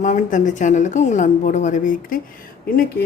அம்மாவின் தந்தை சேனலுக்கு உங்களை அன்போடு வரவேற்கிறேன். இன்றைக்கி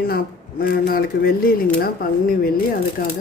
நாளைக்கு வெள்ளி இல்லைங்களா, பங்குனி வெள்ளி. அதுக்காக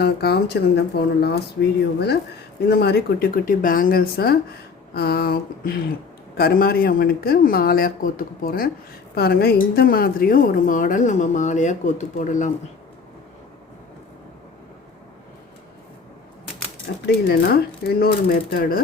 நான் காமிச்சிருந்தேன் போன லாஸ்ட் வீடியோவில். இந்த மாதிரி குட்டி குட்டி பேங்கிள்ஸை கருமாரி அம்மனுக்கு மாலையாக கோத்துக்கு போகிறேன். பாருங்கள், இந்த மாதிரியும் ஒரு மாடல் நம்ம மாலையாக கோத்து போடலாம். அப்படி இல்லைன்னா இன்னொரு மெத்தடு,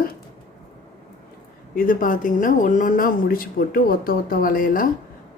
இது பார்த்திங்கன்னா ஒன்றா முடிச்சு போட்டு ஒத்த வளையலாம்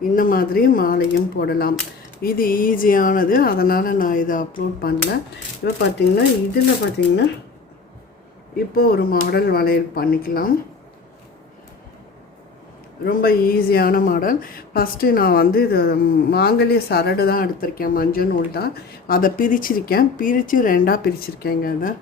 இந்த மாதிரி மாலையும் போடலாம். இது ஈஸியானது, அதனால் நான் இதை அப்லோட் பண்ணல. இப்போ பார்த்திங்கன்னா இதில் பார்த்திங்கன்னா இப்போ ஒரு மாடல் வளையல் பண்ணிக்கலாம். ரொம்ப ஈஸியான மாடல். ஃபஸ்ட்டு நான் வந்து இது மாங்கல்ய சரடு தான் எடுத்திருக்கேன், மஞ்சள் நூல் தான். அதை பிரிச்சிருக்கேன், பிரித்து ரெண்டாக பிரிச்சிருக்கேங்க. அதை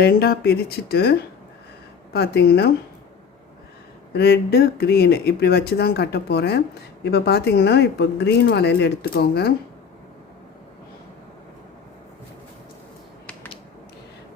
ரெண்டாக பிரிச்சுட்டு பார்த்திங்கன்னா ரெட்டு க்ரீனு இப்படி வச்சு தான் கட்ட போகிறேன். இப்போ பார்த்திங்கன்னா இப்போ க்ரீன் வளையல் எடுத்துக்கோங்க.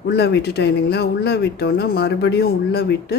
உள்ளே விட்டுட்டேன் இல்லைங்களா, உள்ளே விட்டோன்னா மறுபடியும் உள்ளே விட்டு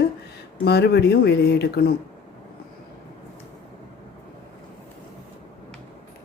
மறுபடியும் வெளியே எடுக்கணும்.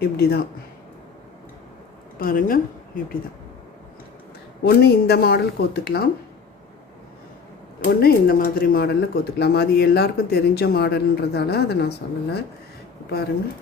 இப்படி தான் பாருங்கள், இப்படி தான். ஒன்று இந்த மாடல் கோத்துக்கலாம், ஒன்று இந்த மாதிரி மாடலில் கோத்துக்கலாம். அது எல்லாருக்கும் தெரிஞ்ச மாடல்ன்றதால அதை நான் சொல்லலை. பாருங்கள்,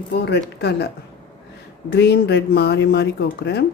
இப்போது ரெட் கலர் க்ரீன் ரெட் மாறி மாறி கோக்குறேன்.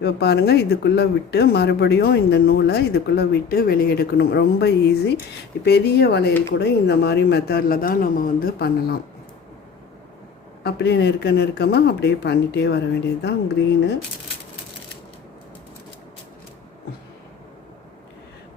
இப்போ பாருங்கள், இதுக்குள்ளே விட்டு மறுபடியும் இந்த நூலை இதுக்குள்ளே விட்டு வெளியே எடுக்கணும். ரொம்ப ஈஸி. பெரிய வளையல் கூட இந்த மாதிரி மெத்தடில் தான் நம்ம வந்து பண்ணலாம். அப்படியே நெருக்கமாக அப்படியே பண்ணிகிட்டே வர வேண்டியது தான். க்ரீனு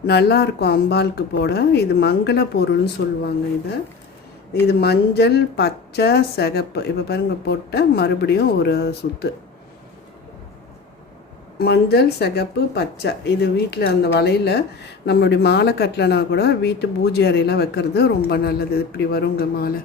நல்லாயிருக்கும் அம்பாளுக்கு போட. இது மங்கள பொருள்னு சொல்லுவாங்க. இது மஞ்சள், பச்சை, சிகப்பு. இப்போ பாருங்கள், போட்ட மறுபடியும் ஒரு சுற்று மஞ்சள், சிகப்பு, பச்சை. இது வீட்டில் அந்த வலையில் நம்மளுடைய மாலை கட்டலைனா கூட வீட்டு பூஜை அறையில் வைக்கிறது ரொம்ப நல்லது. இப்படி வருங்க மாலை.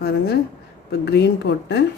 பாருங்கள், இப்போ க்ரீன் போட்டேன்.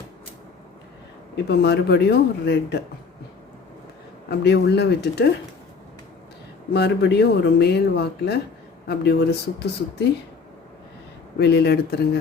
இப்போ மறுபடியும் ரெட்டு அப்படியே உள்ளே விட்டுட்டு மறுபடியும் ஒரு மேல் வாக்கில் அப்படி ஒரு சுற்றி வெளியில் எடுத்துருங்க.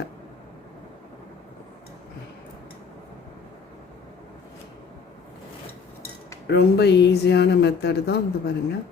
ரொம்ப ஈஸியான மெத்தடு தான் இது. பாருங்கள்,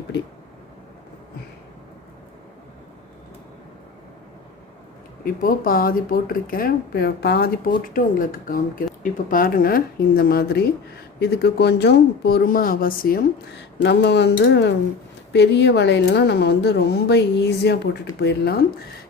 இப்படி இப்போது பாதி போட்டிருக்கேன், பாதி போட்டுட்டு உங்களுக்கு காமிக்கிறேன். இப்போ பாருங்கள், இந்த மாதிரி. இதுக்கு கொஞ்சம் பொறுமை அவசியம். நம்ம வந்து பெரிய வளையல்னால் நம்ம வந்து ரொம்ப ஈஸியாக போட்டுட்டு போயிடலாம்.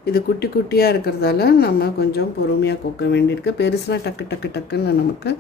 இது குட்டி குட்டியாக இருக்கிறதால நம்ம கொஞ்சம் பொறுமையாக கொக்க வேண்டியிருக்கு. பெருசுனா டக்குன்னு நமக்கு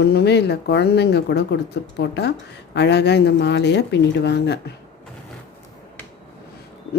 ஒன்றுமே இல்லை. குழந்தைங்க கூட கொடுத்து போட்டால் அழகாக இந்த மாலையை பின்னிடுவாங்க.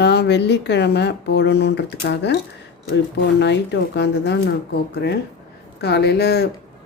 நான் வெள்ளிக்கிழமை போடணுன்றதுக்காக இப்போது நைட்டு உட்காந்து தான் நான் கோக்குறேன். காலையில்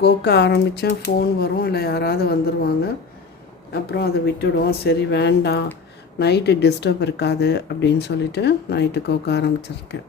கோக்க ஆரம்பித்தேன், ஃபோன் வரும், இல்லை யாராவது வந்துடுவாங்க, அப்புறம் அதை விட்டுடுவோம். சரி வேண்டாம், நைட்டு டிஸ்டர்ப் இருக்காது அப்படின்னு சொல்லிட்டு நைட்டு கோக்க ஆரம்பிச்சிருக்கேன்.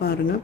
பாருங்கள்,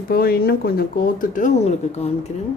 இப்போது இன்னும் கொஞ்சம் கோத்துட்டு உங்களுக்கு காமிக்கிறேன்.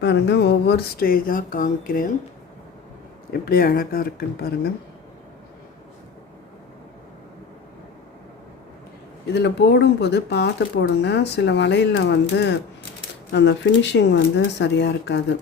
பாருங்கள், ஒவ்வொரு ஸ்டேஜாக காமிக்கிறேன், எப்படி அழகாக இருக்குன்னு பாருங்கள். இதில் போடும்போது பார்த்து போடுங்க. சில வளையலில் வந்து அந்த ஃபினிஷிங் வந்து சரியாக இருக்காது.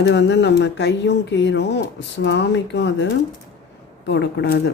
அது வந்து நம்ம கையும் கீரும் சுவாமிக்கும் அது போடக்கூடாது.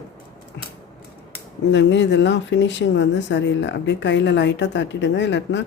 இதெல்லாம் ஃபினிஷிங் வந்து சரியில்லை. அப்படியே கையில் லைட்டாக தட்டிடுங்க, இல்லாட்டினா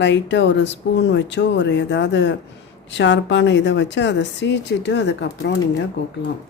லைட்டாக ஒரு ஸ்பூன் வச்சோ ஒரு ஏதாவது ஷார்ப்பான இதை வச்சு அதை சீச்சிட்டு அதுக்கப்புறம் நீங்கள் கோக்கலாம்.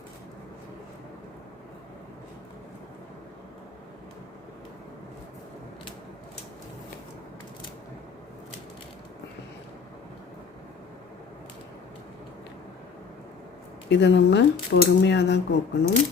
இதை நம்ம பொறுமையாக தான் கோக்கணும்.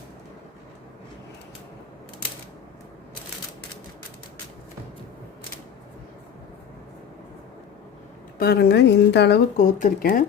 பாருங்கள், இந்த அளவு கோத்துருக்கேன்.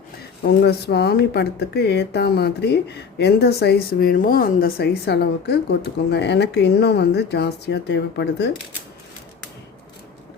உங்கள் சுவாமி படத்துக்கு ஏற்ற மாதிரி எந்த சைஸ் வேணுமோ அந்த சைஸ் அளவுக்கு கோத்துக்கோங்க. எனக்கு இன்னும் வந்து ஜாஸ்தியாக தேவைப்படுது,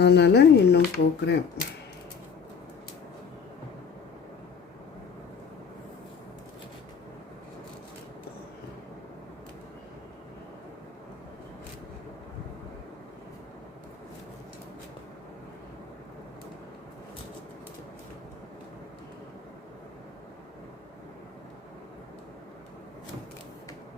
அதனால் இன்னும் கோக்குறேன்.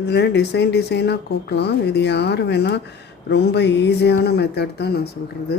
இதில் டிசைனாக கோக்கலாம். இது யார் வேணால், ரொம்ப ஈஸியான மெத்தட் தான் நான் சொல்கிறது.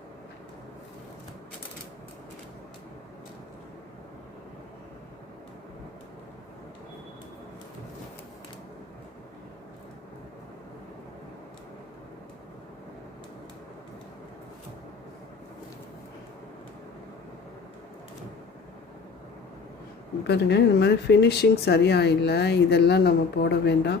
பாருங்க, இந்த மாதிரி ஃபினிஷிங் சரியாக இல்லை. இதெல்லாம் நம்ம போட வேண்டாம்.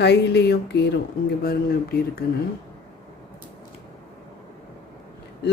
கையிலையும் கீரும். இங்கே பாருங்கள் எப்படி இருக்குன்னு.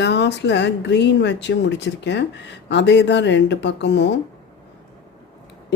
லாஸ்ட்டில் க்ரீன் வச்சு முடிச்சிருக்கேன். அதே தான் 2 பக்கமும்.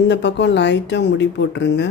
இந்த பக்கம் லைட்டாக முடி போட்டுருங்க.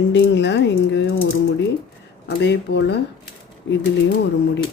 எண்டிங்கில் இங்கேயும் ஒரு முடி, அதே போல் இதுலேயும் ஒரு முடி.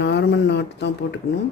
நார்மல் நாட் தான் போட்டுக்கணும்.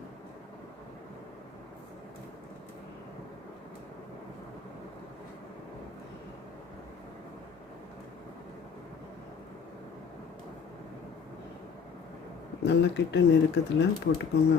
நல்ல கிட்ட நெருக்கத்தில் போட்டுக்கோங்க.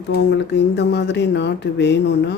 இப்போ உங்களுக்கு இந்த மாதிரி நாட்டு வேணும்னா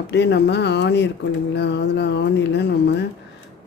அப்படியே நம்ம ஆணி இருக்கும் இல்லைங்களா, அதில் ஆணியில் நம்ம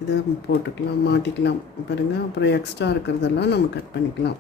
இதை போட்டுக்கலாம், மாட்டிக்கலாம். பாருங்கள், அப்புறம் எக்ஸ்ட்ரா இருக்கிறதெல்லாம் நம்ம கட் பண்ணிக்கலாம்.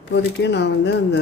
இப்போதைக்கு நான் வந்து அந்த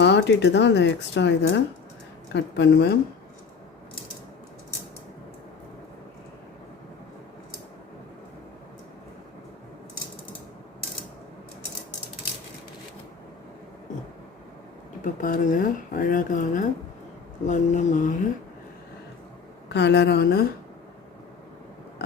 மாட்டிட்டு தான் அந்த எக்ஸ்ட்ரா இதை கட் பண்ணுவேன். இப்போ பாருங்கள், அழகான வண்ணமான கலரான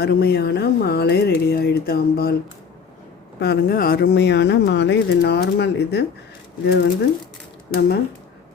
அருமையான மாலை ரெடி ஆகிடுது அம்பாள். பாருங்கள், அருமையான மாலை. இது நார்மல். இது வந்து நம்ம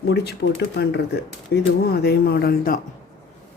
முடிச்சு போட்டு பண்ணுறது. இதுவும் அதே மாடல் தான்.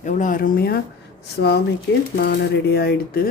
எவ்வளோ அருமையாக சுவாமிக்கு மாலை ரெடி ஆகிடுது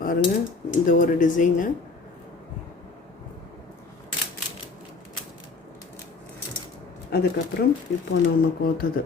பாருங்கள். இந்த ஒரு டிசைனு. அதுக்கப்புறம் இப்போ நம்ம கோத்தது.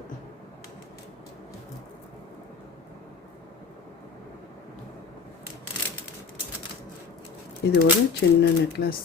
இது ஒரு சின்ன நெக்லஸ்.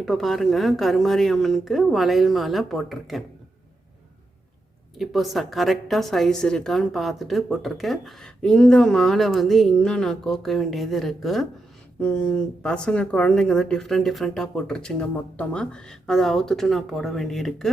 இப்போ பாருங்கள், கருமாரி அம்மனுக்கு வளையல் மாலை போட்டிருக்கேன். இப்போ கரெக்டாக சைஸ் இருக்கான்னு பார்த்துட்டு போட்டிருக்கேன். இந்த மாலை வந்து இன்னும் நான் கோக்க வேண்டியது இருக்குது. பசங்க குழந்தைங்க தான் டிஃப்ரெண்ட்டாக போட்டுருச்சுங்க மொத்தமாக. அதை அவுத்துட்டு நான் போட வேண்டியிருக்கு.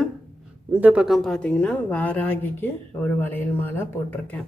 இந்த பக்கம் பார்த்தீங்கன்னா வாராகிக்கு ஒரு வளையல் மாலை போட்டிருக்கேன்.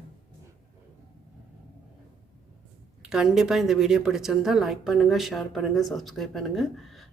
கண்டிப்பாக இந்த வீடியோ பிடிச்சிருந்தால் லைக் பண்ணுங்கள், ஷேர் பண்ணுங்கள், சப்ஸ்கிரைப் பண்ணுங்கள்,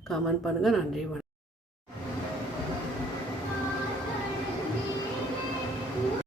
கமெண்ட் பண்ணுங்கள். நன்றி, வணக்கம்.